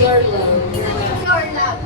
Your love. Your love.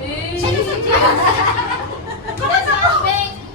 Siya na si Jess.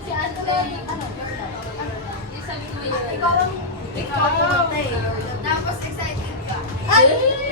Si Anthony. Ano? Your love. Yung sabi ko yun. Ikaw ang tapos excited ka. Ay!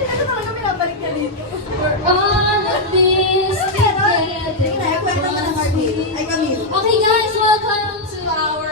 Ano talaga pinabalik ka dito? For all of this together. Ay, kwento mo ng Martin. Ay, Camille. Okay guys, welcome to our...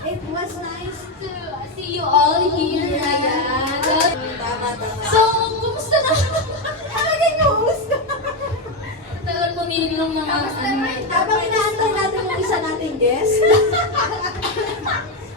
It was nice to see you all here. Ayan. Tama. So, kumusta na? Talaga yung host. Tagal puminom ng mga Habang inaantay natin yung isa nating guest.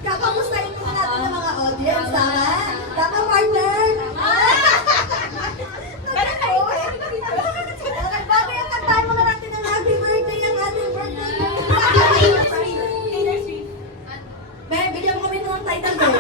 Kapamustahin muna natin ng mga audience, tama? Tama, partner? Tama kayo. Bago yung kantahin mga natin ng happy birthday ang ating birthday. Taylor Swift. May, bigyan mo kami ng title girl.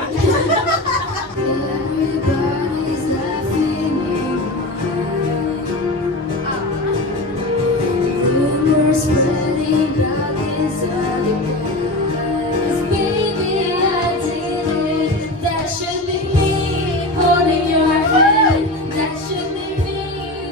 Everybody's laughing rumors spreading out inside the guys. Baby, I did it. That should be me holding your hand. That should be me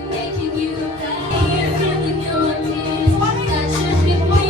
making you happy. Feeling your kiss. That should be me.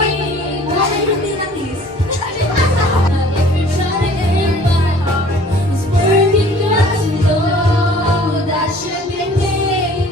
Bakit hindi na kiss? If you're trying to get my heart, it's working good to know. That should be me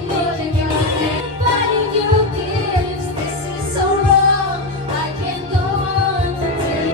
holding your hand. Buying you gifts. This is so wrong. I can't go on until.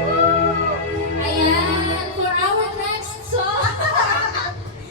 Ayan, for our next song,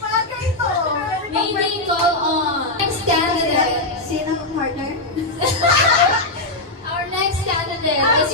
Bagay ito. maybe call on. Next candidate. Sino ang partner? Our next candidate is.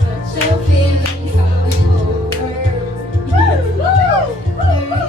Such a feeling coming over. There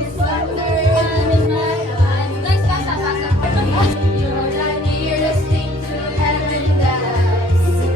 is wonder in my eyes. Next, pasa. You're the nearest thing to heaven that I see.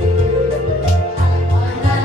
I wanna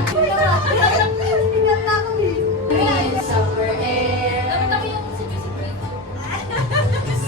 be in summer air.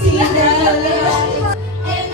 See the lights, and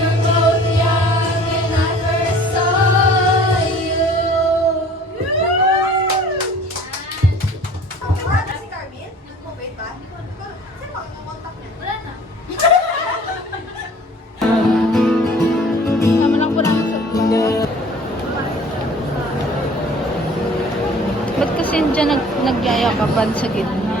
Ba't kasi dyan nagyayakapan sa gitna?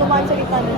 Tumaan sa gitna na.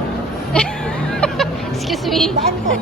Excuse me. Daan ko.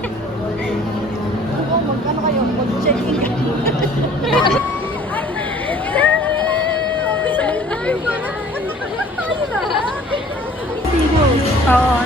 Ano kayo? Mag-checking ka. Oo.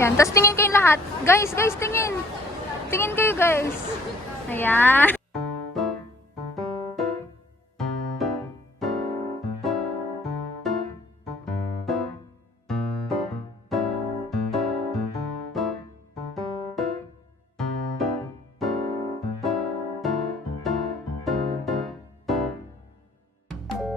Ayan. Tapos tingin kayo lahat. Guys, tingin. Tingin kayo, guys. Ayan.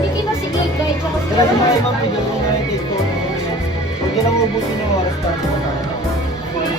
Hindi na sige, guys. Tsaka si Kaya mga ibang video kung may take photo mo na yan. Huwag nyo lang ubusin yung oras para sa mga.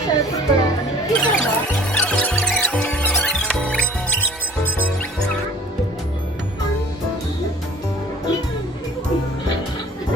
shots per. Kita ba?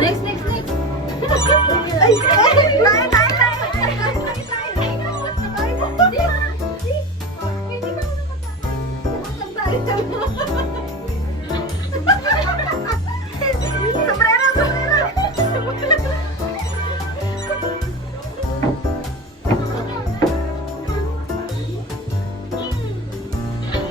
Next. Ay!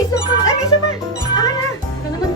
Isa pa! Ano na?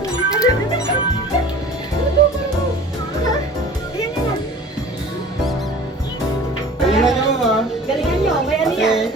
Galingan nyo ha. Galingan nyo, may ano Kasi, yan?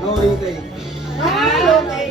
no retake. Ay, okay.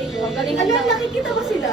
Ano, nakikita ba sila?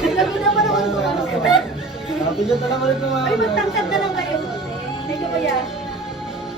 Naguna pa naman ito. Nakapilot na lang ulit ng mga. Ay, magtangkad na lang kayo. Medyo kaya.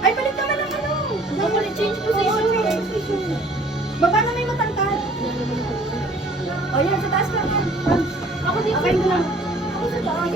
Ay, palit naman ang ano. Change position. Baba na may matangkad. O yan, sa taas lang yan. Ako dito. Okay mo lang. Ako sa taas.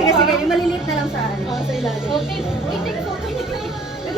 Sige. Yung maliliit na lang sa ano. Sa ilalim.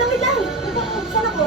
Wait lang. Saan ako?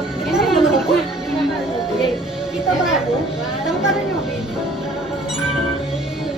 Kita ba ako? Tangkaran nyo.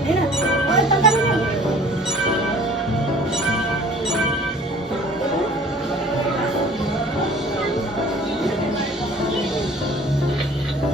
Ayun na. O, tangkaran nyo.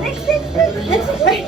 Next. Wait.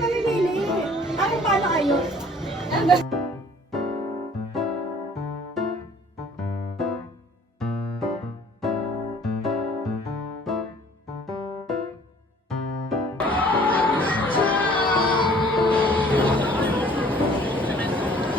Mamimili. Ako paano kayo?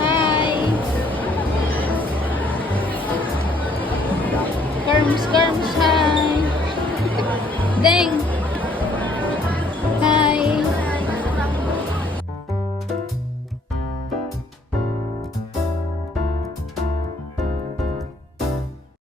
Hi! Germs, hi! Deng.